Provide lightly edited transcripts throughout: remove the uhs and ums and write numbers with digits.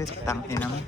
Tangina mo.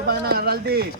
Baba na, Araldi.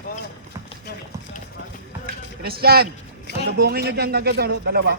Christian, sabungin nyo dyan agad, dalawa.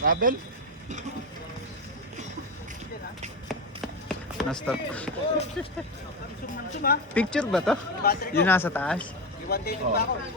Rabel? Na-stop. Picture ba to? Yung nasa taas?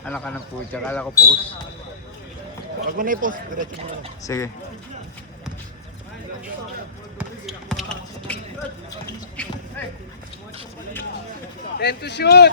Ala ka ng putya, kala ko post. Wag mo na i-post, diretso mo na. Sige. Then to shoot!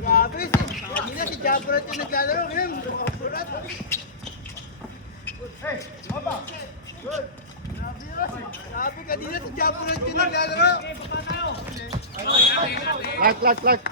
Grabe, kanina si Jaburat yung naglalaro. Ngayon, Jaburat. Hey, baba! Good! Grabe, kanina si Jaburat yung naglalaro. Clark. Hoy, last touch!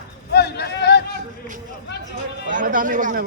Pag madami, wag na.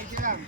Easy lang.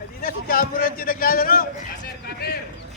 Kanina si Jaburat yung naglalaro.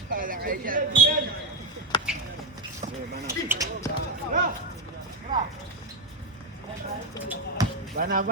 Wala kayo dyan. Bana.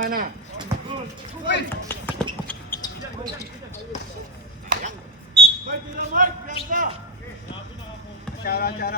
Shout out sa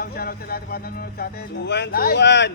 lahat ng nanonood sa atin. 2-1.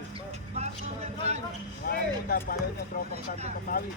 Follow nyo, tropang sabi Papawi.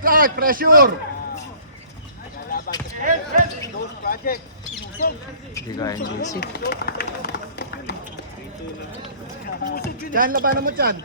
Clark, pressure. Lalaban sa Those Project. Sinusog. Hindi ka NGC. Diyan, labanan mo dyan.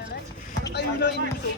Tayo na inusog.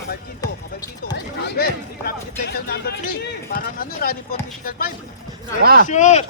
Kabalchito. Grabe detection number 3. Parang running for physical 5. Ah, Shoot!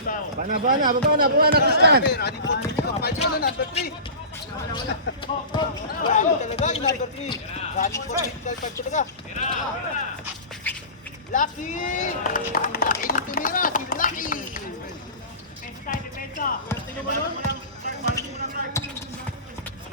baba na, Christian. Running for physical 5 number 3. Grabe talaga yung number 3. Running for physical 5 talaga. Lucky! Lucky yung tumira, si Lucky!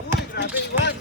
Uy, grabe, Iwan!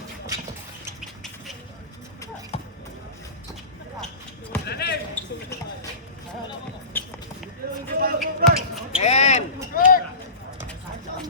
Ken!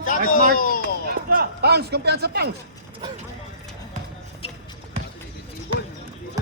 Nice mark. Pangs, kumpiyansa Pangs. Tibol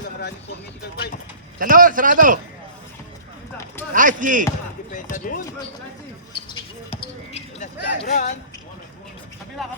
ang running for mythical 5. Sarado. Nice, G. Depensa doon. Nasjabran. Kabila.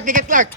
Dikit, Clark. 5!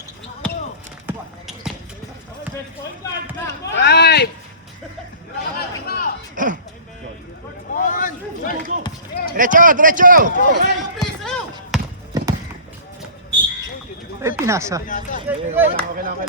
Diretso. Ay, pinasa. Okay lang.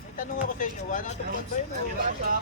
May tanong ako sa inyo, wala itong ba yun o wala sa...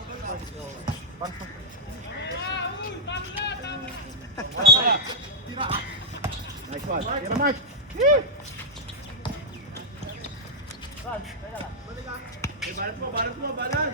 Nice one. Tira, Mark.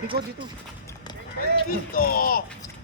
Dito. Dito!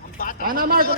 Ang bata. Bana, Mark.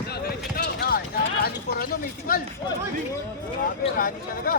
Running for mythical. Grabe, running talaga.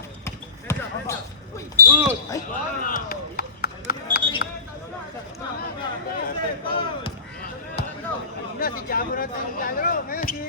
Kanina si Jamurat ang naglalaro. Ngayon si...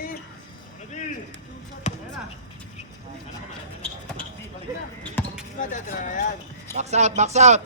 Madadra yan. Box out.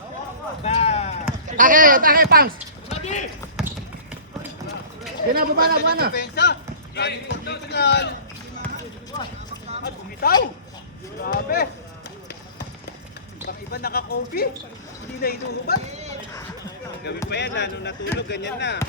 Atake, Pangs. Baba na. Depensa. Running for mythical. At bumitaw. Grabe. Ibang-iba naka-Kobe. Hindi na inuhubat. Gabi pa yan, nung natulog, ganyan na.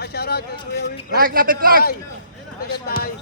Ay, shoutout kay Kuya Will. Lapit, Clark. Ayan tayo.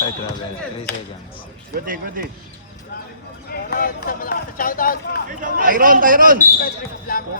Ay, travel. 3 seconds. Good day. Sa malakas na shoutout. Tyron, Tyron. Frederick Blanco.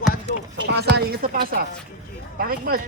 Kwando. Sa pasa, ingat sa pasa. Takik Mark.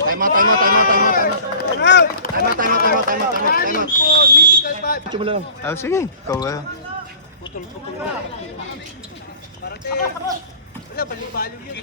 Time out. Mythical vibe. Chumo lang. Oh, sige. Ikaw Parate. Wala, bali-bali yun.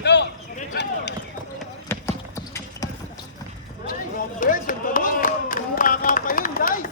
Robert, yung balon. Kumukha pa yun, guys.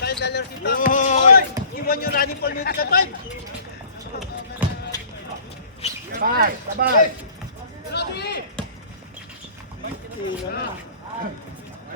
$5 kita. Oy! Iwan yung running for mythical vibe. Sabay.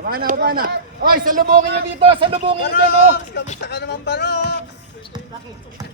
Baba na. Oy, salubungin nyo dito. Salubungin nyo dito. Baroks! Kamusta ka naman, Baroks?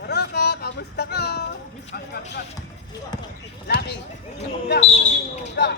Baroka, kamusta ka? Lucky. Ka.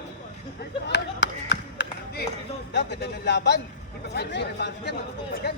Ganda ng laban. Pwede si Revanse dyan, matutong pa dyan.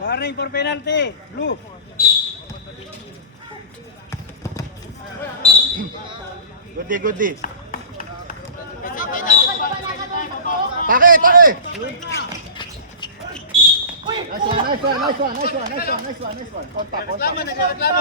Warning for penalty. Blue. Good day. Pwede natin. Take. Nice one. Contact. Nagreklamo.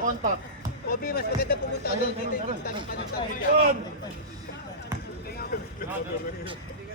Contact. Kobe, mas maganda pumunta doon dito yung tanong dyan.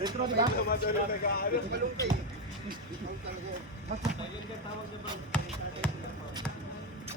Retro, diba?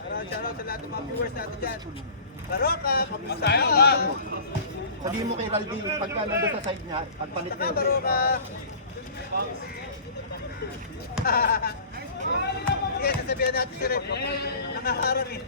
Shoutout sa lahat ng mga viewers natin dyan. Baroka, kamusta ka? Sabihin mo kay Raldi, pagka nandun sa side niya, pagpalit Kamusta ka, niya. Baroka? Sige, sasabihan natin si Rep. Nakaharap eh.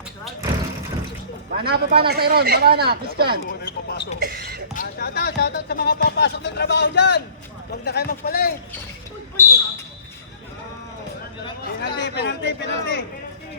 Baba na, Tyron. Baba na, Christian. Shoutout sa mga papasok ng trabaho dyan. Huwag na kayo magpalate. Penalty.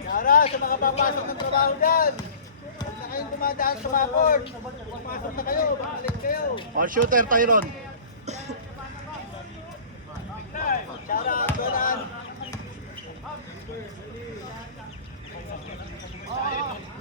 Yara, sa mga papasok ng trabaho dyan. Huwag na kayong dumadaan sa mga court. Papasok na kayo, magpalate kayo. All shooter, Tyron. Shoutout, Dolan.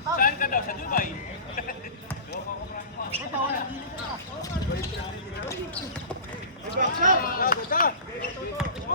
Saan ka daw? Sa Dubai?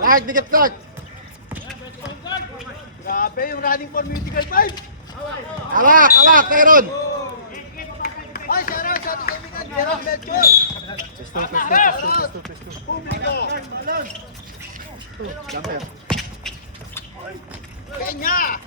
Lag, dikit lag. Grabe yung running for mythical vibe. Alak, Tyron. Ay, shoutout sa ating kaibigan, Gerald Melchor. Publiko. Jumper. Kenya.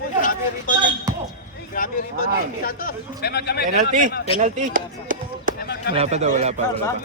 Grabe rebound. Grabe rebound ni Santos. Penalty. Wala pa. Dali.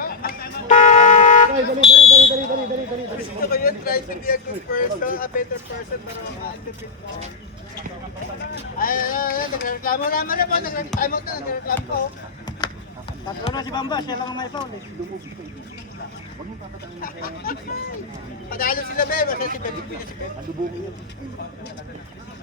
Gusto ko yun, try to be a good person, a better person, pero ay, nagreklamo naman na po, nagreklamo po. Tatlo na si Bamba. Siya lang ang may foul. Padalo sila, Ben. Basta si Ben, hindi na si Ben.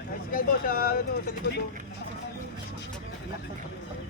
Bicycle bo sa likod do.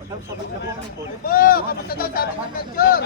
Albo, kamusta daw sabi ng Melchor?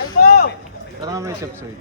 Albo! Tara nga may subside.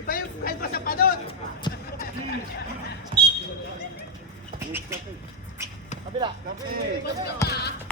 Iba yung Albo sa padon. Kabila.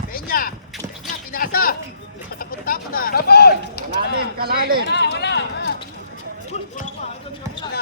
Peña, pinasa. Patapon-tapon na. Kalalim.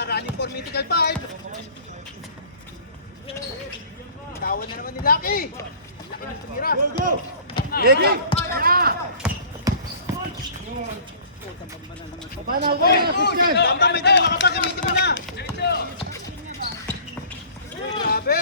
Running for mythical vibe. Tawan na naman ni Lucky. Lucky na tumira. Go! Gigi. Baba na, Christian. Bamba, may dalawa ka pa, gamitin mo na.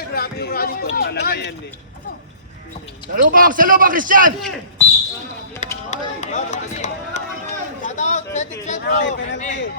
Grabe yung running for mythical Talaga vibe. yan eh. Salubong, Christian. Shoutout, Cedric Cedro. Penalty.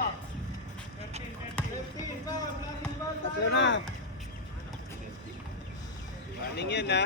Tatlo na. Warning yan ha.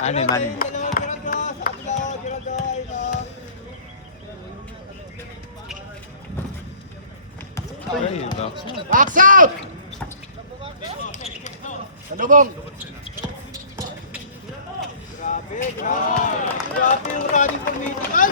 Ano, mani? Ay, box. Box out. Salubong. Grabe, grabe. Grabe yung running political.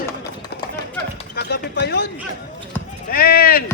Kagabi pa yun. 10,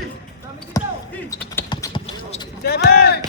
7,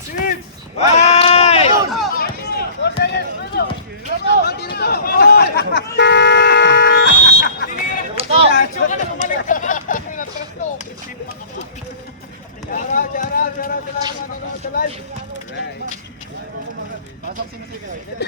6, 5,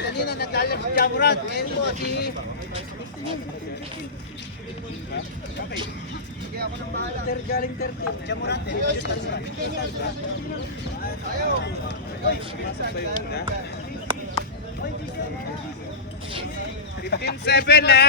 kanina naglalaro si Jamurat. Ngayon po si... Sige ako nang bahala. Galing 30. Jamurat eh. Ayaw. Uy, pasok ba yun na? 15-7 na.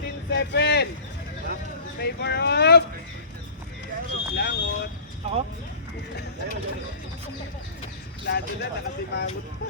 15-7. Favor of Langot. Ako? Lado na, nakasimangot pa.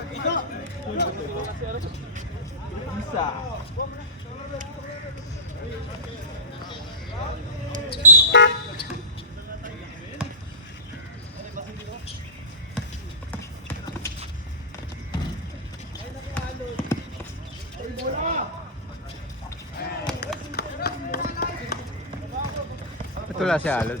Ito lang si Alod.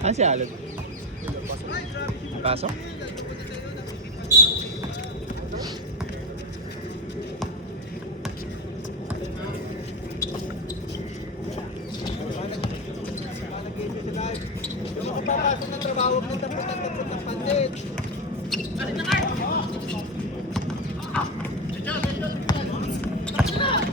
Ano si Alod? Pasok? Yung ako papasok ng trabaho, huwag nang tapot ng pandit.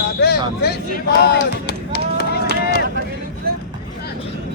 Grabe! Offensive foul!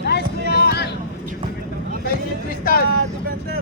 Nice, kuya! Kay si Tristan! Defender!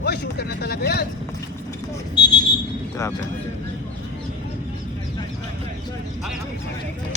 Uy, shooter na talaga yan! Grabe.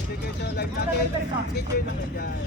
Sige sa live natin. Picture na kayo dyan.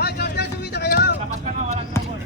Ay, Jordan, suwi na kayo! Dapat ka na, walang trouble.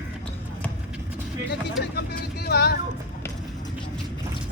Nag-kitchen campaign kayo, ha?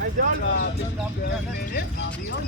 Ay, John! Grabe, minutes. Grabe yun.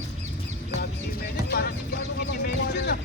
Grabe si Menes. Parang si Menes yun, ah.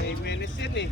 May menace yan eh.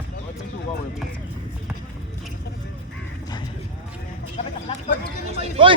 Hoy!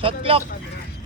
Shot clock.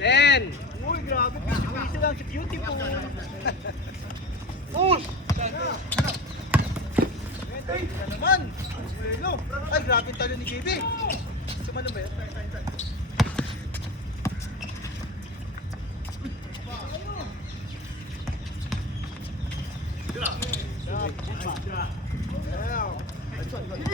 10, Uy, grabe. Isa lang si Beautiful. Uy! Ay, naman! Bueno. Ay, grabe talo ni JB. Sumano ba yun?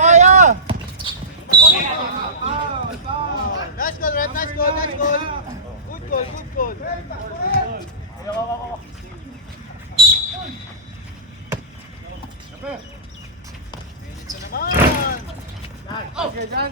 Kaya! Nice goal, Red. Nice goal, nice goal. Good goal, good goal. Minutes na naman. Okay, dyan.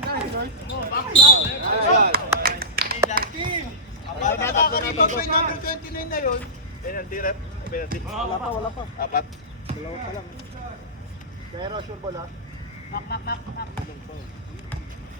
Abay na, nakakariba pa yung number 29 na yun. penalty rep. Penalty. Wala pa. Apat. Dalawa pa lang. Pero sure ball ha.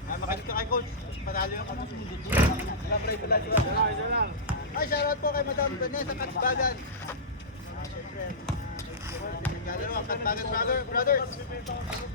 Makalit ka kay coach. Panalo yung kami. Wala pala yung pala. Ay, shoutout po kay Madam Vanessa Katsbagan. Siyempre, naglalaro ang Katsbagan brothers.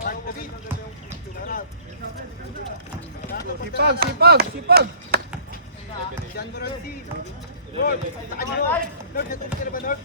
Mark David. Shoutout. Sipag. John Moranti. Lord, saka ni Lord. Lord, natulog ka na ba, Lord?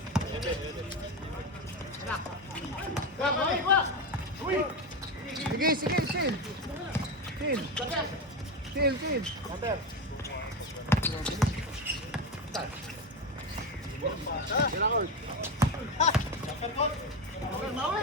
Sige, chill.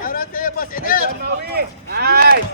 Shoutout sa'yo, Boss Enel. Nice!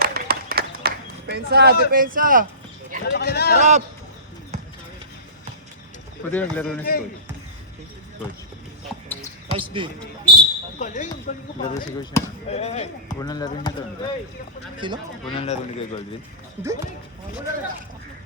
Depensa. Balik ka na. Sarap. Pwede naglaro na si Coach. Coach. Nice D. Ang galing ko Laro siguro siya. Unang laro niya to. Sino? Unang laro ni Kuya Goldwyn. Hindi.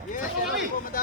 Yes, shoutout po madam.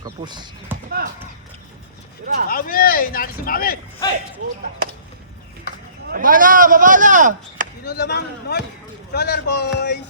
Kapus. Mawi! Nari si Mawi! Baba na! Sino lamang North? Solar Boys!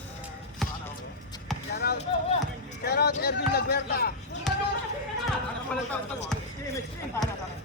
Shoutout Erwin Laguerta!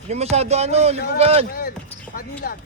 Hindi masyado libugan. Panilag!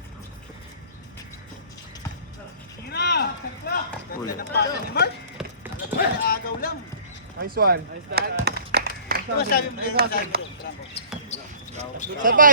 Ulo. Ganda ng pasa ni Mark! Agaw lang! Nice one. Ano masabi mo?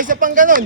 Isa pang ganun.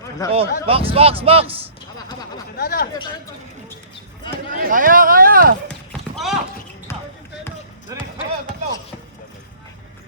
Wala. Oh, box. Nada! Kaya.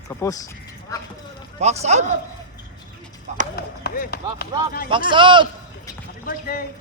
Kapus. Box out. Box out. Happy birthday!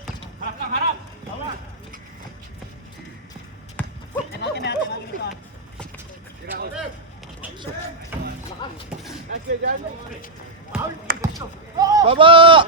Baba.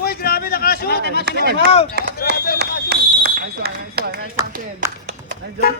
Uy, grabe nakashoot! Grabe nakashoot! Nice one, Tim. Diyan.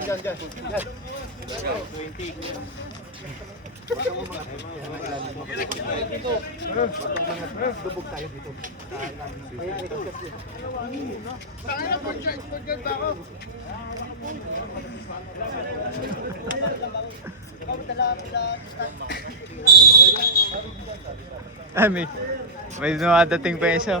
Ay, may dumadating pa isa.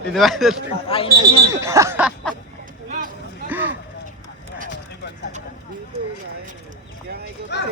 May dumadating. Kain lang yan.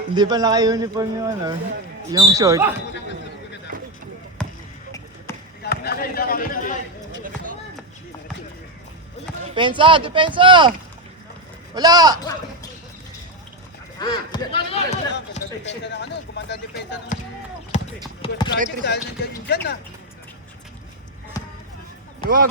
Hindi pa naka-uniform yung yung short. Depensa. Wala. Depensa ng gumanda depensa ng Project dahil nandiyan yun dyan Luwag.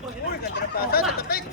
Uy, ganda ng pasa, natapik!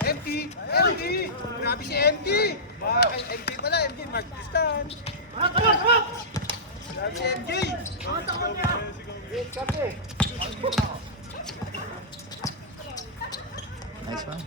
MT! Grabe si MT! MT pala, MT Mark Tristan! Grabe si MJ! Nice one.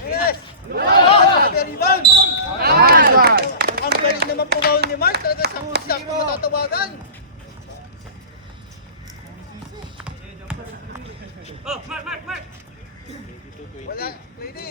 Yes! Grabe rebound! Nice one. Ang galing naman pumaul ni Mark, talaga sa husap ko tatawagan!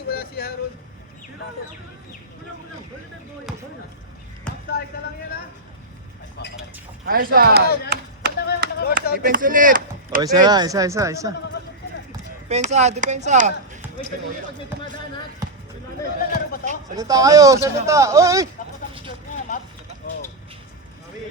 Wala si Harold. Offside ka lang yan ha. Nice one. Defense ulit. O, isa. Depensa. Salita kayo. Oy!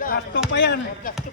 Lakto pa yan.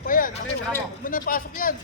Huwag mo nang pasok yan.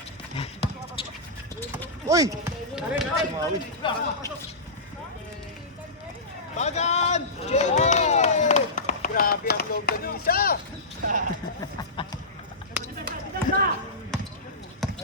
Uy! Bagan! Jamie! Grabe ang longganisa!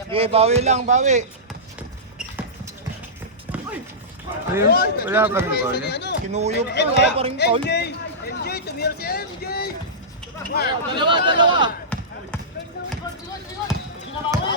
Okay, bawi lang. Ayun, wala pa rin ball. Kinuyog pa. Wala pa rin foul. MJ! Tumira si MJ! Dalawa.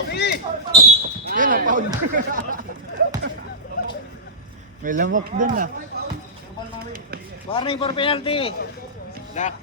Abi! Yun ang foul. May lamok dun Warning for penalty! Warning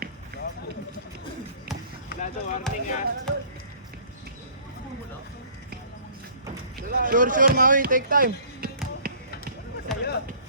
Sure, Maui. Take time.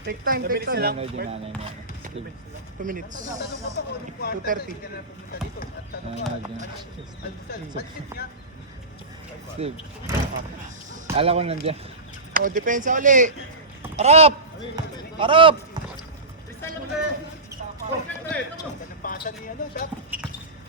Take time. Nanay din nanay niya. Steve. 2 minutes. 2:30. Nanay din. Steve. Kala ko nandiyan. O, depensa uli. Harap!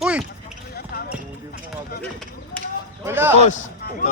Uy! Wala. Tapos. Ito,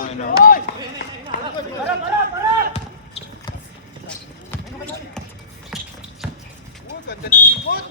ganda ng ibon.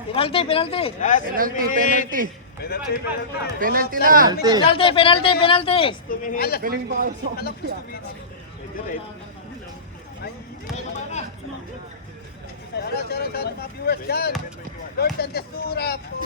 Penalty, penalty. Last Penalty, minute. penalty. Penalty na. Penalty. Penalty, penalty, penalty. Galing pa kayo sa Alam ko sa minutes. Shoutout sa mga viewers dyan. Lord Sandestura po.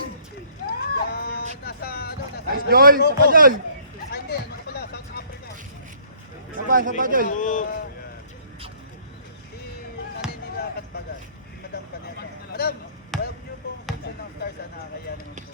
Nasa ano, nasa... Nice, Joel. Sapa, Joel. Ay, hindi. Ano ka pala? South Africa. Sapa, Joel. Si Manila Katbagan. Madam Caneta. Madam, welcome niyo po ang section ng stars na nakakaya naman po.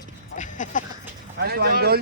Nice one, Joel.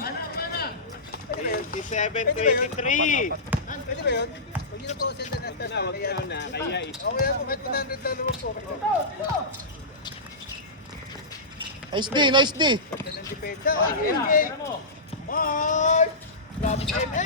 27-23. Pwede ba yun? Huwag niyo na po send na stars na Wag nakakaya na na, kaya eh. Okay yan po, kahit 100 na naman po. Nice D, nice D. Ganda ng depensa. MJ! Mark! Grabe si MJ!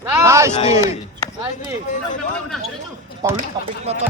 Nice D. Ay. Paul, kapit mata.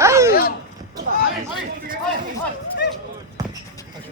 Ay!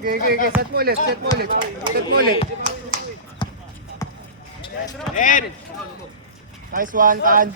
Okay. Set mo ulit. Set mo ulit. 10. Nice one, Tan.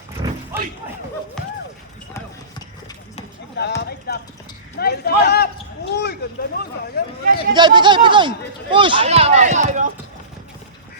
Uy, ganda nun. Sayang. Bigay. Push.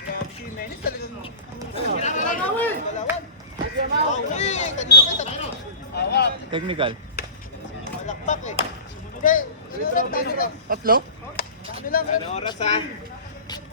Grabe si Menes talagang... Galawan. Uy, kanina ka sa... Technical. Malakpak eh. Hindi, ano lang. Tatlo. Ano lang, Ano oras ha?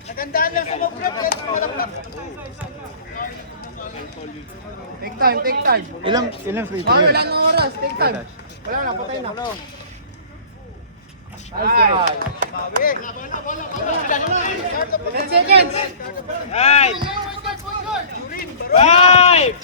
nagandaan lang sa mobrap kahit malakpak. Take time. Ilang free throw Wala yun? nang oras. Take time. Wala na, patay na. Nice one. Bawi. 10 seconds. 9. 5.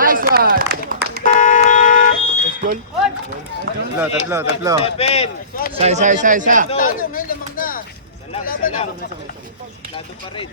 Nice one. Let's go. Tatlo. 7. Isa. Lalo, ngayon lamang na. Isa lang. Lado pa rin.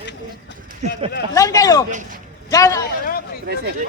Lan kayo? Diyan! 13.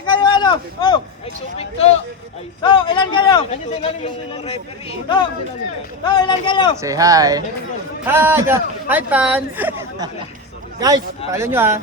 Kayo ano? Oh! Ay, tubig to. Ilan kayo? Referee. Ilan kayo? Say hi. Hi fans! Guys, follow nyo ha.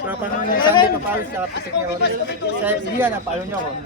Propang Sunday papawis sa security. Sa Ian ha, follow nyo ako.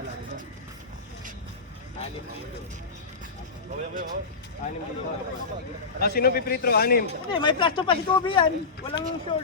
Sino pipritro? 6. Hindi, may plasto pa si Kobe yan. Walang short.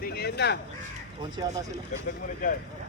Hindi ngayon na. 11 ata sila.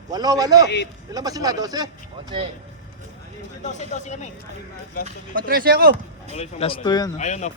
Walo. 8. Ilan ba sila? 12? 12 kami. Pa-13 ako. Last 2 yun. Ayun o.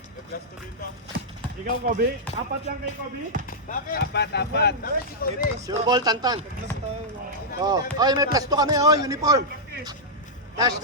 Ikaw, Kobe? Apat lang kay Kobe? Apat. Bakit si Kobe? Sure ball, Tantan. Oh, ay may plus 2 kami, oh, uniform. Dash,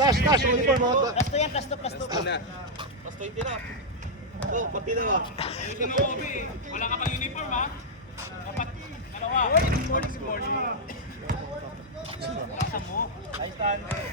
uniform mo. Plasto yan, plasto. Na.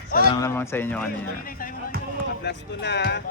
Isa lang lamang sa inyo kanina. Last 2 na ha.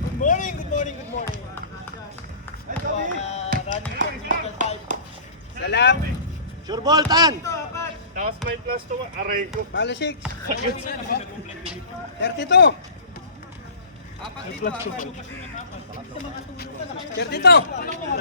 Good morning. Ito running for Digital 5. Salam. Sure ball, Tan. Tapos may plus 2. Aray ko. Bali 6. 32. Plus 2 pa. 32.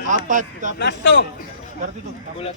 Apat. Plus 2. Wala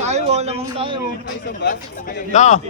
kayo. Lamang tayo. No!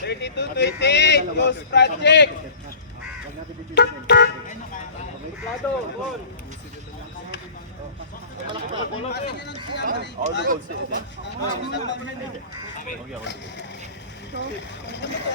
32-28. Ghost Project.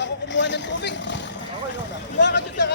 Ako kumuha ng tubig. Kumuha ka dyan sa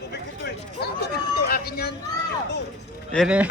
tubig ko to eh. Anong tubig ko to? Akin yan. Yan eh.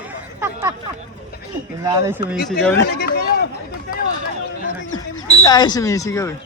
Yung nanay sumisigaw na. Ligid kayo. Yung nanay sumisigaw eh.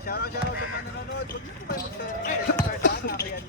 Shoutout sa mga nanonood. Huwag niyo po kayo mag-start sa akin.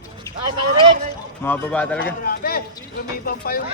Mga baba talaga. Grabe. Lumibang pa yung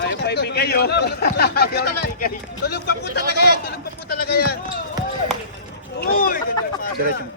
Ayaw pa ibigay oh. Ayaw ibigay. Tulog pa po talaga yan. Uy! Ganda pa. Diretso mo.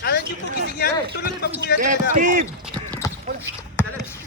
Alam niyo po, gising yan. Tulog pa po yan Get talaga. Steve!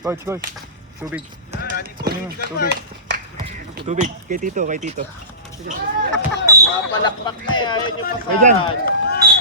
Coach. Tubig. Kunin mo, tubig. Tubig. Kay Tito. Mapalakpak na eh. Ayaw nyo Kay Jan. pasahan.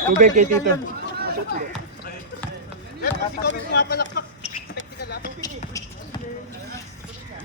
Tubig kay Tito. Si Kobe pumapalakpak. Technical lang.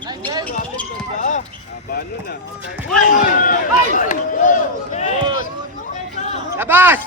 Ay, yes. Haba nun ah.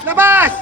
Labas!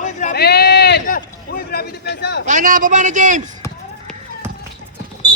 Uy, grabe. Ben! Uy, grabe depensa. Baba na James!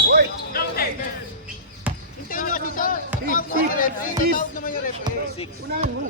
Uy. Hintayin nyo kasi sa tawag naman yung referee. Unahan mo.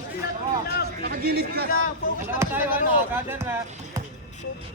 Nakagilid ka. Focus na tayo, agad na.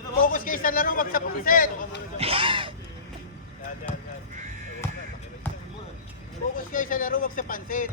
Focus kayo sa laro, wag sa pansit. Focus kayo sa laro, wag sa pansit.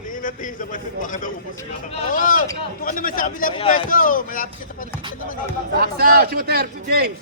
Tingin natin sa pansit, baka naubos ka. Oo, ito ka naman sa kabilang pwesto. Malapit ka sa pansit na naman eh. Saksa, shooter, James.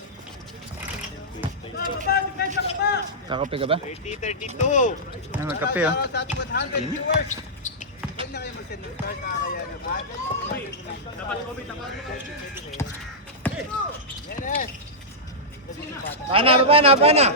Kakape ka ba? 30-32. Ay, magkape oh. Sa ating 100 viewers. Huwag na kayo mag-send ng start, nakakaya naman. Yes. Baba na.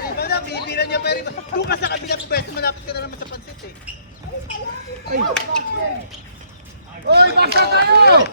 Iba na, bibira niya pero iba. Doon ka sa kabilang pwesto, malapit ka na naman sa pansit eh. Oy, basta tayo!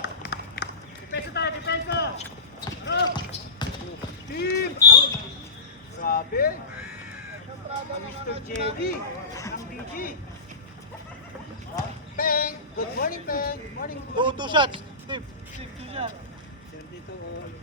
Team! Grabe! Mr. JB ng BG. Peng! Good morning, Peng! Good morning. Two shots. Steve.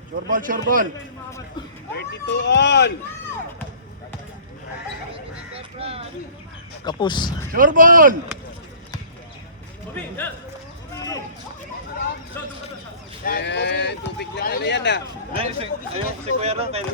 Sure ball. 32 all. Kapus. Sure ball. Eh, tubig lang ano yan ah. Si Kuya Ron, kayo.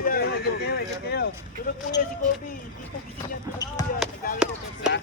Tulog po yan si Kobe. Hindi po gising yan. Tulog po yan. Nagagalit ko. Sa?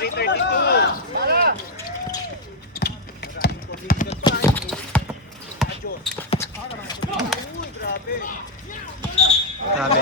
33-32. Para! Maraming position pa. Adjos. Uy, grabe. Grabe.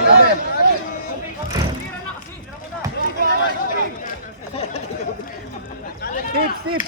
Steve.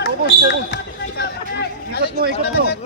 Focus. Ikot mo.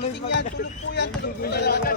Gising yan. Tulog po yan. Tulog po talaga.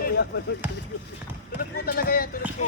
Tulog po talaga yan. Tulog po.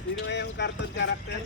Sino ba yung cartoon character?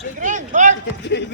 Green! Mark! Si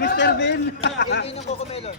Mr. Bean. Hindi yung Coco Melon.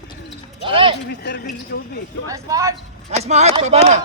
Si Mr. Bean si Kobe. Nice mark. Baba na.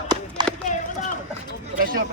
Pressure.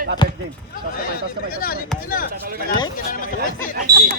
Lapit, James. Taas kamay. Ika na, limit ka na. Malapit ka na naman sa pansit.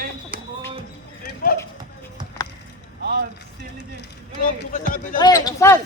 Rob, doon ka sa kabila. Hey, Sal!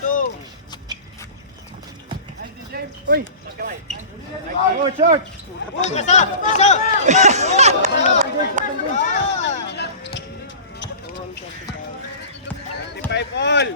Uy! Oh, short! Uy, kasa! Kasa! Ah! 35 all.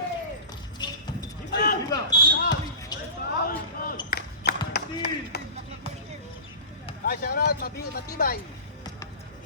Ah, shoutout, matibay.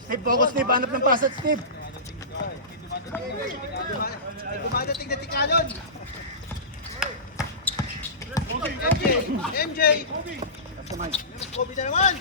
Steve, focus, Steve. Hanap ng pasat, Steve. May dumadating na tikalon. MJ! Kobe na naman!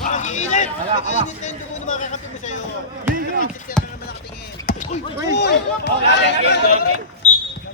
Mag-iinit! Mag-iinit na yung dugo na makakapi mo sa'yo. Bakit ka na naman nakatingin? Uy!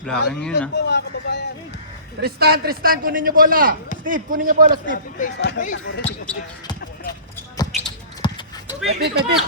Blocking yun ah. Po, mga kababayan. Tristan, kunin niyo bola. Steve, kunin niyo bola, Steve. Face to face. Kapit.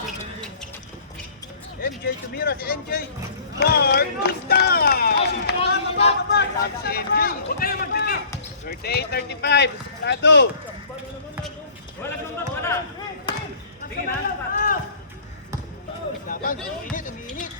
MJ tumira si MJ. Mark Gustav! Sabi si MJ. 38-35. Sado. Yan, umiinit.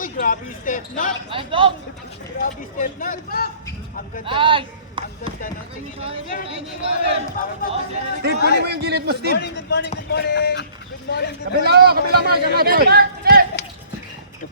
Uy, grabe yung step nut. Grabe yung step nut. Ang ganda. Ang ganda ng tingin ng Steve, kunin mo yung gilid mo, Steve. Good morning. Kabila mo, ganatoy.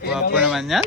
Guwapo naman yan.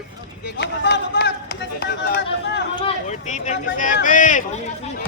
40-37.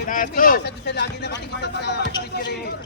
Sado. Pinasa doon sa lagi nakatingin sa refrigerator.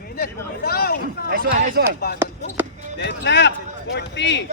Minute, bumitaw. Nice one. Deadlock. 40.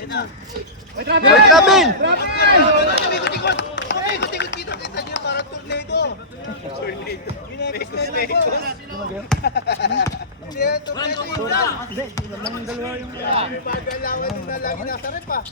Ay, grabe! Ay, grabe! Ikot-ikot! Ikot-ikot dito. Kita niyo parang tornado. Ginekos na lang ko. Hindi, tornado lang. Pagalawan nung nalagi nasa rep pa.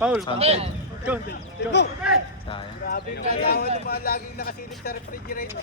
Paul. Sayang. Grabe yung galawan ng mga laging nakasilip sa refrigerator.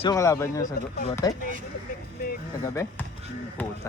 So, kalaban nyo sa Gote? Sa gabi? Puta.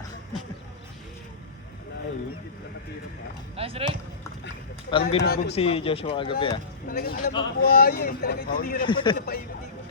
Parang binugbog si Joshua kagabi ah. Talagang alam mo buhay eh. Talagang tinihirap pa nila paikot-ikot.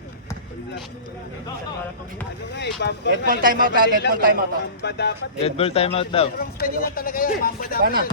Ano nga eh, Bamba. Headphone timeout na, headphone timeout. Bamba dapat eh. Red Bull timeout daw. Wrong spelling lang talaga yan. Mamba dapat Sana. yun.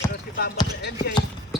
Pero si Bamba sa MJ.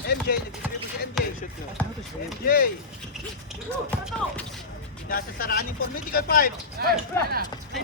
MJ, nag-dribble si MJ. MJ. Nasa saraan yung medical pipe.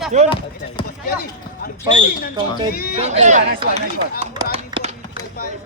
Yun. Boss Jelly. Ang Jelly Counted. nandun. Nice one. Ang running for medical pipe.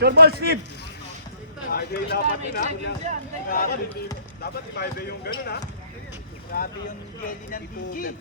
Sure ball, Steve. Dapat iba yung ganun ha. Grabe yung Jelly ng DG.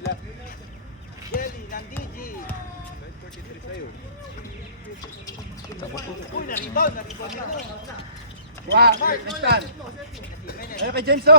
Jelly ng DG. Uy, na-rebound nito. Wow, instant. Ayun kay James, oh.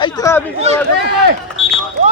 Ay, grabe ginawa ko.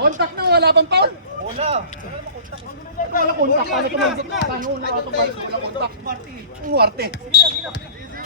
Contact na, wala bang foul? Wala. Wala contact, paano tumagod? Paano wala tumagod? Wala contact. Ang warte.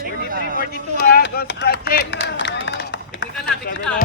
43-42 ha, Ghost Project. Tignan na, tignan na.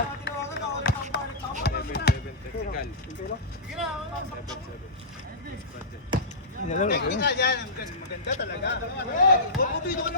7-7 Technical yan. Maganda talaga.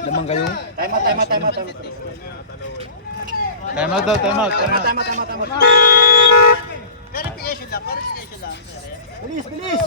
Lamang kayo? Time out. Timeout daw, timeout. Verification lang. Bilis.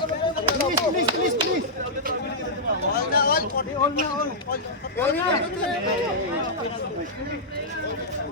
All na all. All na.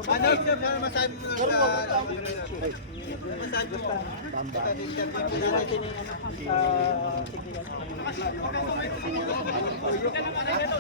Ano masabi mo masabi mo?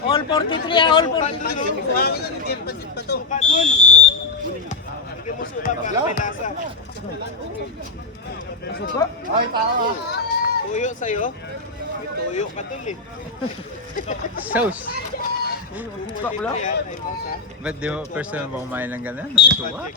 All 43 all 43. Buhangin na hindi pansit pa to. Sige mo suka para may lasa. Ay, tao. Tuyo sa'yo. May tuyo ka dun eh. Sauce. 43 ha, time out ha. Ba't di mo personal mo kumain ng gano'n? May suka?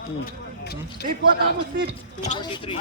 Steve, kuha tayo mo, Steve. 43.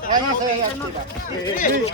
Kaya nga sa'yo yan, Steve.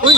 Uy!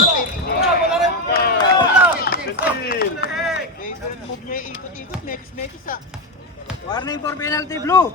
Move niya ikot-ikot. Mekis ah. Warning for penalty blue.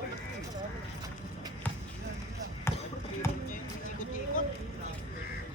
Ikot-ikot.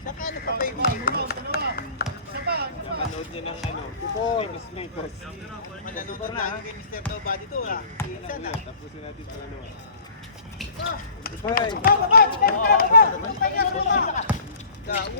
Saka ano pa ba yung Panood niyo ng ano. Lakers. Mananood na tayo kay Mr. Nobody to ah. Minsan ah. Tapusin natin sa ano.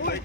Uy!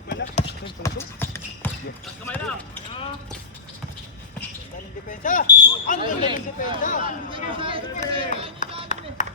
Galing depensa! Ang galing depensa!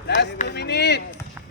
Last 2 minutes.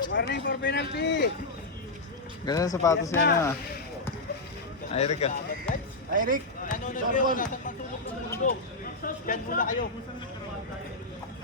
Warning for penalty. Ganda sa sapatos niya na. Ay, Rick ah. Ay, Rick. Nanonood kayo, nasa pantulog ng mundo. Diyan muna kayo.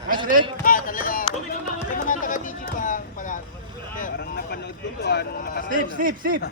Nice, Rick. Talaga. Yung mga taga-DG pa pala. Sir. Parang napanood ko to ha, nung nakaraan. Steve.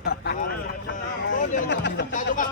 Tado ka.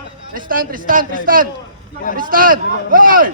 Tristan. Goal!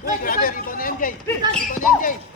Uy, grabe. Rebound na MJ.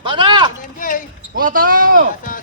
Bana! MJ. Kuha tao! Sa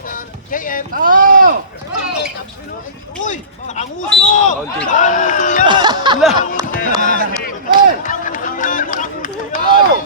JM. Tao! Uy! Nakanguso! All kick. Nakanguso yan! Hey! Tao!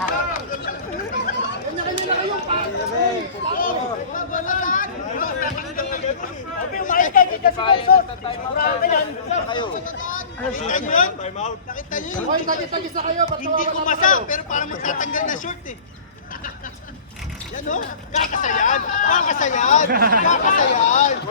Kanya-kanya na kayong pare. Nakita niyo yun? Nakita niyo yun? Hoy, tagis na kayo. Ba't Hindi nawawala kumasa, kayo? pero parang magtatanggal na short eh. Yan o, kakasayan! Kakasayan!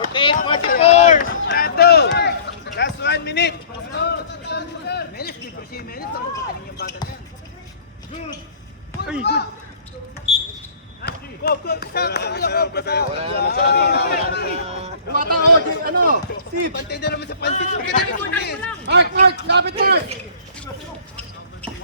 44. Nado. Last 1 minute. Menes, di si Menes, ako pataling yung bata niyan. Ay, good. Go! Kuha tao, ano? Steve! Pantay na naman sa pansit. Maganda ni Menes! Mark! Lapit, Mark!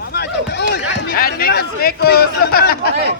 Mama, uy! Yan, Mekos. Hey,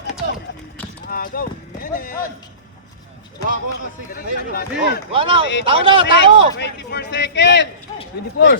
Wala, tao na, tao! 24 seconds! 24.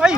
Ay!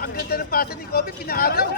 Ang ganda ng pasa ni Kobe, pinaagaw.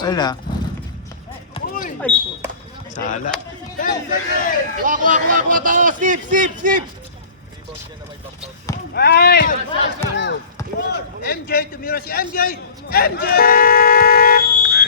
Wala. Sala. Kuha, tao! Sip! Ay! MJ, tumira si MJ! MJ!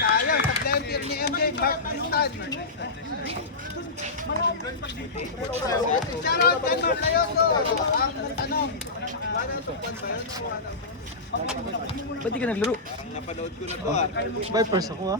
Sayang, sa blender ni MJ, Mark Butan. Shoutout kay Mark Layoso. Ang tanong, wala ang tukwan ba yun? Ba't di ka naglaro? Napanood ko na to ah. Vipers ako ha.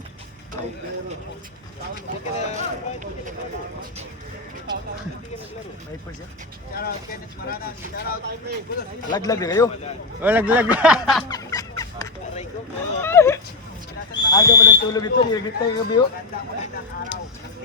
Shoutout Kenneth Maranan. Shoutout kay Ray Bulos. Laglag na kayo. Walaglag. Aga pa ng tulog ito. Nilagit tayo gabi oh.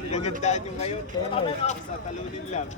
Gagandaan nyo ngayon. Sa talunin lang.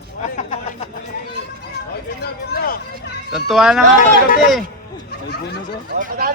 Tantuwa na nga kagabi. May bonus oh.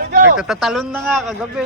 Nagtatatalon na nga kagabi.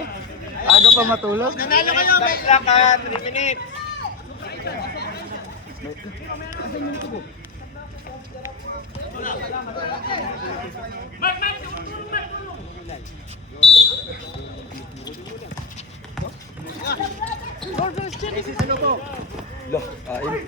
Aga pa matulog. Nanalo kayo, may Stop clock ah, 3 minutes. Loh, ayun.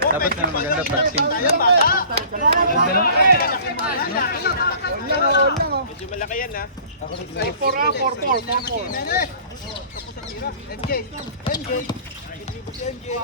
Dapat na maganda practicing. Medyo malaki yan ah. Jimenez. Tapos ang tira. MJ. Itribo si MJ.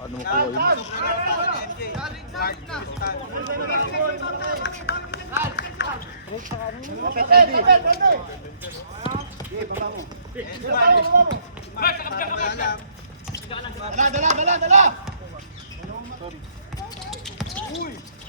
Ano mo kayo? Dala!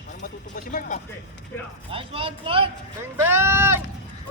Parang matutuwa si Mark pa. Nice one, Clark! Bang!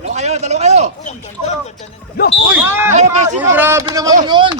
Dalawa kayo! Ang ganda ng Uy! Grabe naman yun!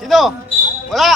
Sino? Wala!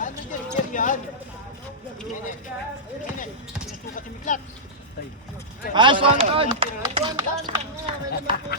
ano dyan, Jeff yan. Sinusukat si Miklat. Nice one, Todd!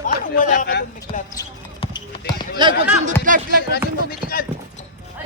Paano wala ka dun, Miklat? Clark, pagsundot! Clark, pagsundot!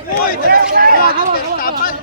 Uy! Tapan!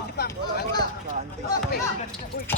Si Pang.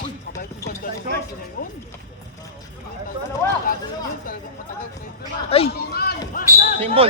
Uy, kabay kong ganda ng version na yun. Talagang matagal kayo. Ay! Symbol!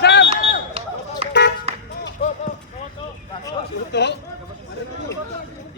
Sab!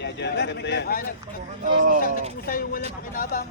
Diyan, maganda yan. Ay, isang nagpusa yung walang pakinabang.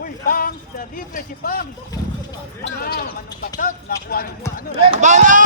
Uy, Pang! Sa libre si Pang! Ang ganda naman ng batot. Nakuha niyo mo ano. Bala!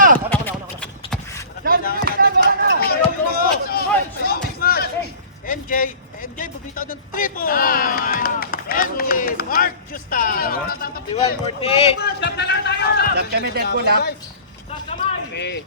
MJ, bubitaw ng triple! MJ, Mark Justa! 21, 14. Love kami, Deadpool ha? Okay.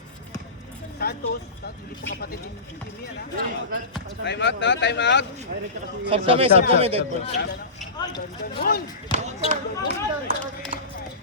Santos, hindi po kapatid ni Jimmy yan ha? Time out no? Time out. Sab kami, Deadpool.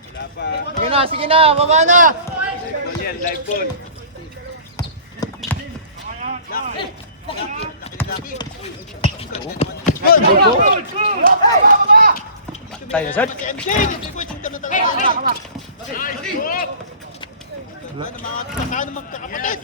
Wala pa. Sige na, baba na! Ball yan, live ball. Laki. Tayo, sir. Si MJ, hindi ko yung tanong talaga. Ano magkakapatid?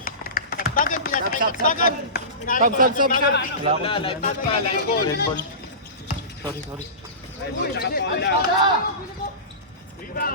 Katbagan, pinasakay katbagan. Sab. Wala, live ball pa, live ball. Red ball. Sorry. Live ball, tsaka foul lang.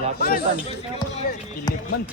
Lapitan. Pilit man.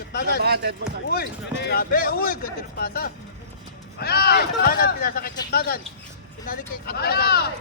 Katbagan. Uy, grabe. Uy, ganda ng pasa. Katbagan, pinasakay katbagan. Pinalik kay katbagan.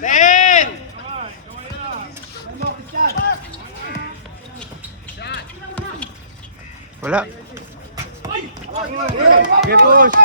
10! Wala. Okay, push.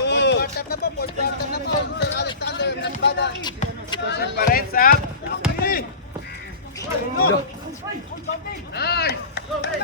Quarter na po. Alexander katbagan. Pa rin, Sab.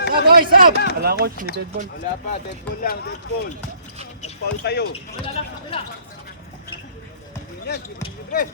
Sab, boy, sab! Wala coach, may dead ball. Wala pa, dead ball lang, dead ball. Nag-foul kayo. Yes, libre.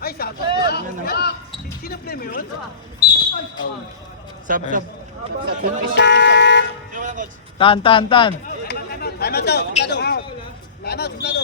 Ay, sabi. Sino play mo yun? Sub. Sino wala, coach? Tan. Time out daw, sigurado. Time out, sigurado.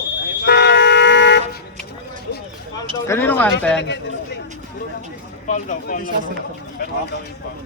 Kanino kanta yan? Foul daw. Pero daw yung foul.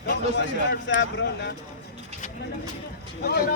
Close to serve sa bro na.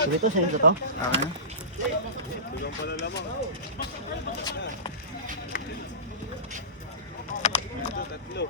Sige to, sa'yo to. Okay. Tugang pala lamang. Tatlo.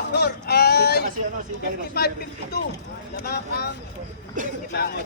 Score ay 55-52. Lamang ang 55.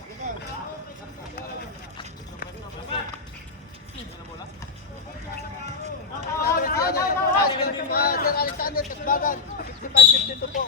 Sir Alexander Kasbagan, 55-52 po.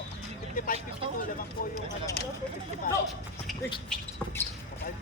55-52, lamang po yung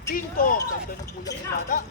Pinto, ganda ng pulang ng bata.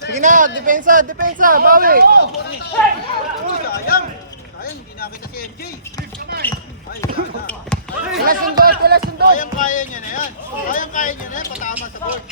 Sige na, depensa, bawi. Uy, sayang. Sayang, hindi nakita si MJ. Ay, sana. Kila sundot. Kayang-kaya niya na yan. Kayang-kaya niya na yan, patama sa board.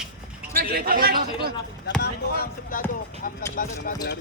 Lamang po ang suplado, ang nagbagal-bagal.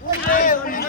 Uy,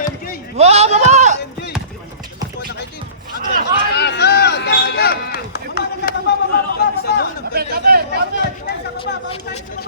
MJ! Wow, baba! MJ! Lamang po na kay team. Ang ganda! Sayang!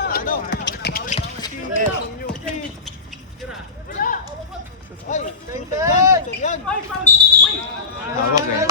Ano? Ay, yan! Hawak eh.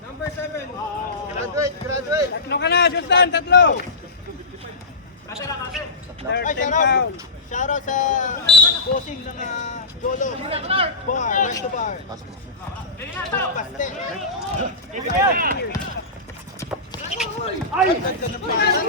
Number 7. Graduate. Tatlo ka na, Justin, tatlo. Ay, shoutout sa bossing ng Jolo. Bar, Resto Bar. Paste. Ay! Ganda ng pasa.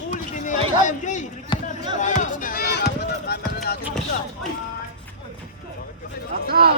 Huli din ni MJ. Ito na, hirapan ang camera natin dito.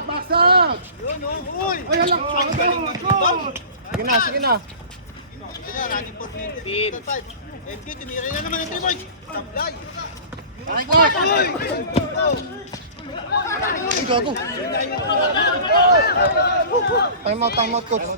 Baksak! Yun, oh. Uy! Ay, halak! Sige na. Ito na, running for 5. MJ, tumira na naman ang 3 points. Sablay. Ay, ko! Uy! Ay, gago! Time out, coach.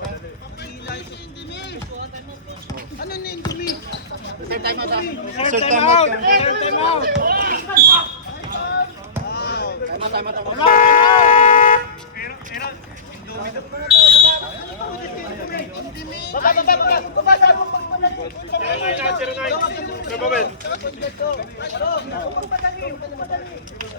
Hilay si Indimi. Ano na Indimi? Time out. Insert time out.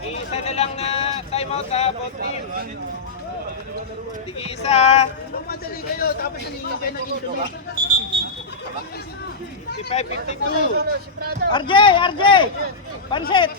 Tig-isa na lang time out ha, both team. Tig-isa. Madali kayo, tapos naningin kayo ng Indimi. 55-52. RJ! Pansit!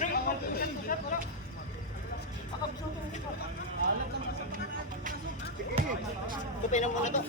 Kupin na muna to.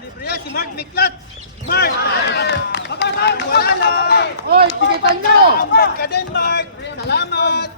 Libre yan, si Mark Miklat! Mark! Wala lang! Oy, tigitan nyo! Ambang ka din, Mark! Salamat!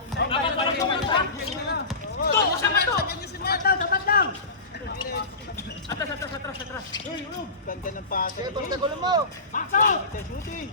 Ganda ng pasa. Itong tagulo mo! Sa shooting!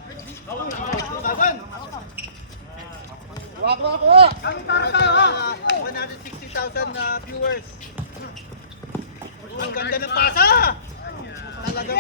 Bagan! Wako! 160,000 viewers. Ang ganda ng pasa! Talagang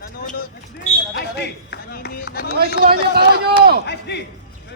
nanonood. Ay, kuha nyo, tao nyo!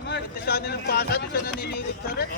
Ito sana ng pasa, ito sana naninilig sa rin.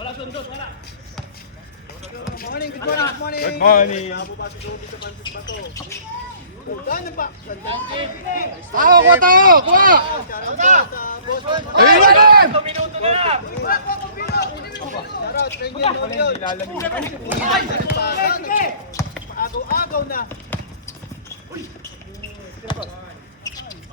Wala sundot, wala. Good morning, good morning, good morning. Good morning. Ganda ba? Ganda. Tao, kuha! Shoutout sa boss. Ayun na yan! Shoutout, Rengen Oriol. Agaw-agaw na. Finish!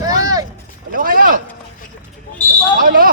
Hey! Ano kayo? Ano?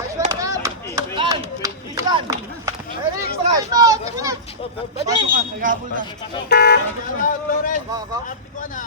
Nice one, Ram! Isan! Isan! Eric, pagkain mo! Pwede! Naghabol na. Shoutout, Flores! Arte ko na!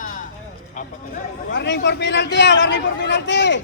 Warning for penalty ah! Warning for penalty!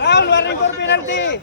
Raul, warning for penalty!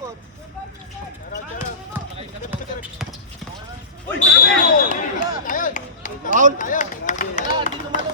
Ayun! Foul? Ayun! Dito malo!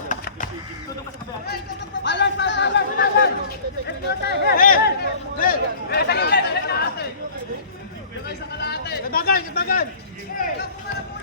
Kabagan! Kabagan!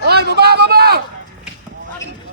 Oy, baba!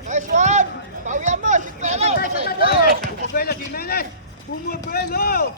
Nice one! Pawian mo! Si Pelo! Bumubelo! Jimenez! Bumubelo!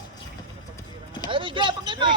Ay, Riga! Pagkit mo!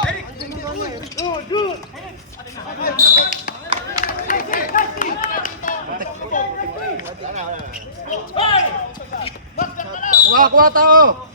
Kuha tao!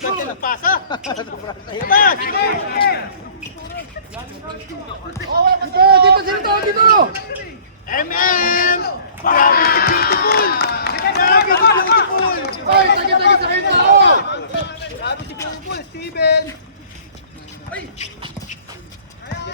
Pagkit nagpasa! Labas! Dito, sino tao dito? MM! Grabe si Beautiful! Grabe si Beautiful! Oy, tagi-tagi sa kayo tao! Grabe si Beautiful! Steven! Ay!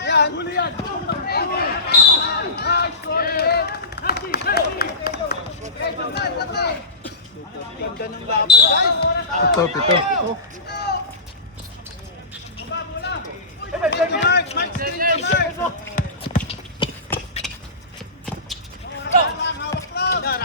Yan! Huli yan! Ganda ng laban, guys! Pito. Mark! Mark! Mark!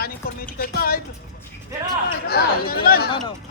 Running for medical 5.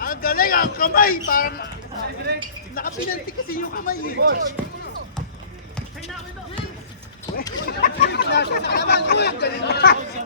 Ang galing ang kamay. Parang nakapinanti kasi yung kamay eh.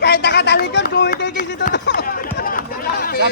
Kahit nakatalikod, gumitigil si Toto!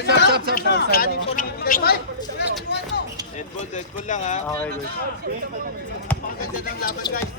Sap. Running for medical 5. Dead ball lang ha. Okay, good. Ganda ng laban guys.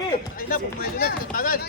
Ay na, bumelo na. Tagal.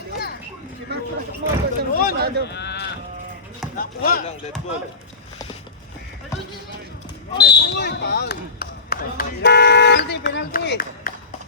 Noon. Nakuha. Lang, dead ball. Uy, foul. Penalty!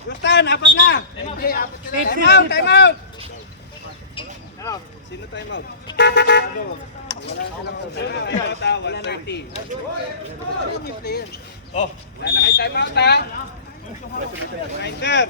Gustan, apat na! Time out! Sino time out? Wala 130. Oh, wala na kayo time out ha. Grinder.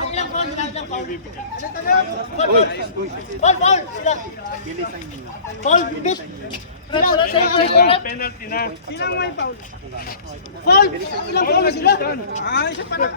Ilang foul? Ilang foul? Foul! Sila! Foul! Bit! Sila! Penalty na. Sinang may foul? Foul! Ilang foul na sila? Ah, isa pa lang!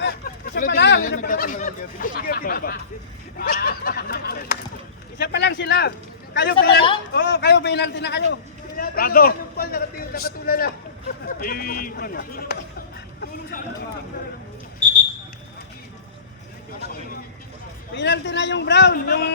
Isa pa lang sila! Kayo penalty! Oo, kayo penalty na kayo! Prado. Nakatula na. Eh, ano? Penalty na yung brown, yung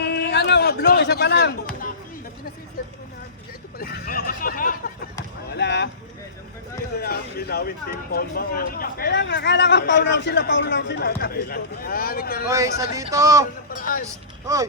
blue, isa pa lang! Wala ha. Ginawin team foul ba o? Kaya nga, akala ko foul lang sila. Oy, isa dito! Oy!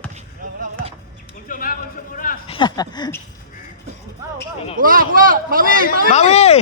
Kuha! Mawi!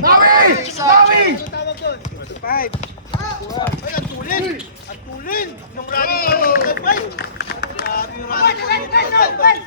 Bawi! Tawag doon. 5. Ay, ang tulin! Ang tulin! Yung running for medical 5. Grabe yung running for medical 5.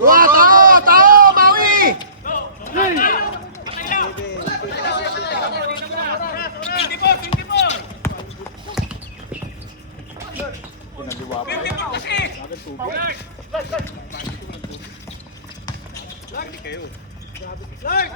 Kuha tao! Mawi! Hindi kayo. Lord!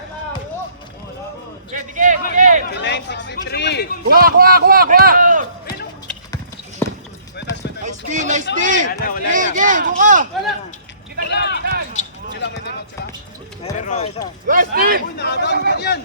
Line 63. Kuha! Nice D! Wala na. Sige, buka! Pero, Guys, team! Uy, nakagawa mo yan!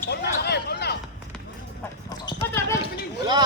Wala!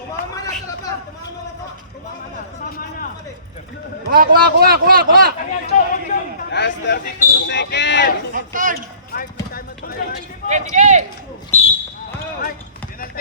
Tumama na sa labas! Tumama na! Kuha! last 32 seconds.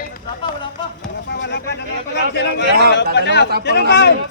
Wala pa. Dalawa pa lang. Sinong Dalawa tapang Sinong namin. foul?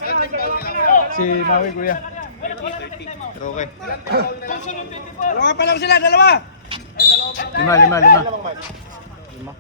Si Maui, kuya. Pero okay. Dalawa pa lang sila, dalawa. Lima.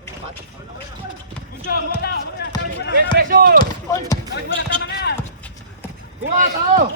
Buha tao!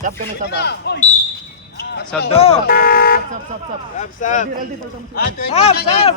Sab kami saba. Sub daw. Sab. Ready, palta mo sila. Stop, stop.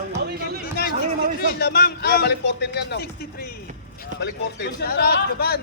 63 lamang ang Balik 14 yan, no? 63. Balik 14. Sarap, Japan.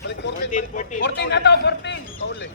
Balik 14. 14 na to, 14. Paul eh.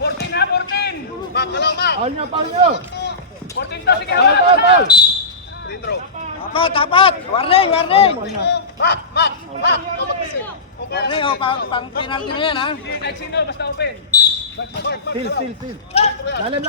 14 na, 14. Mak, galaw, Mak. Paul nyo! 14 to, sige. Paul! Free throw. Tapat. Warning. Mak, ikaw mag-isip. Warning, pang penalty na yan, ha. Kahit sino, basta open. Still. Lalim!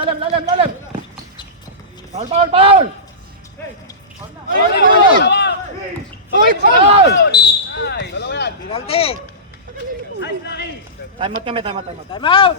Paul! Uy, Paul! Dalawa yan. Penalty. Time out kami. Time out. Time out.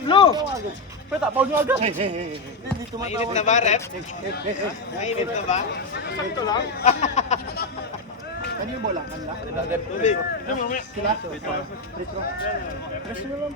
Blue. Mainit na ba, rep? Mainit na ba? Kanino yung bola? Kanila? Tubig. Sila? Retro.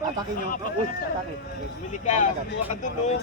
Atake nyo. Uy, atake. Bili ka. Kumuha ka dun, oh.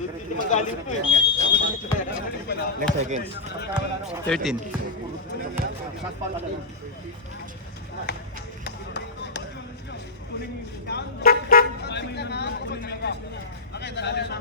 Hindi magaling to eh. Ilang seconds? 13.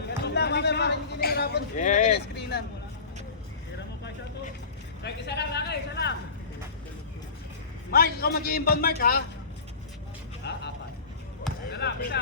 Ganun lang, kami parang hindi nahirapan. Yes. Screenan. Kahit isa lang, isa lang. Mark, ikaw mag-i-inbound, Mark, ha? Isa.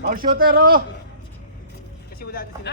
Paul shooter, oh! Kasi wala na sila.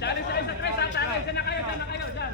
Challenge sa isa, Chris. Challenge. Sana kayo. Dyan.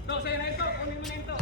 Ito, sa'yo na ito. Kunin mo na ito.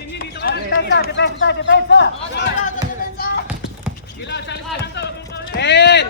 Hindi, dito ka. Depensa. Gila, challenge ka lang to. 10.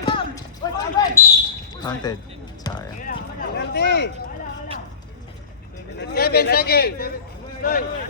Counted. Sayang. Penalty. 7 seconds.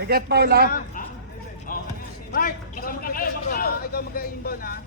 Bigat, Paul, ha? Mark, ikaw mag-i-inbound, ha?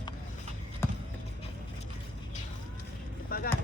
Pagan.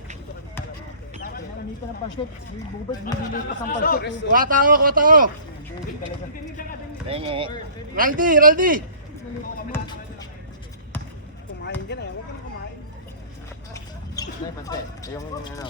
Kuha tao! Raldi! Kumain ka na, huwag ka na kumain. Yung ano.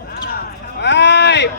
5.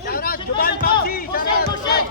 Shoutout, Juban Papsi! Shoutout!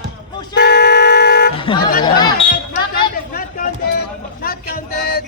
Not counted!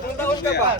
Anong taon ka ba?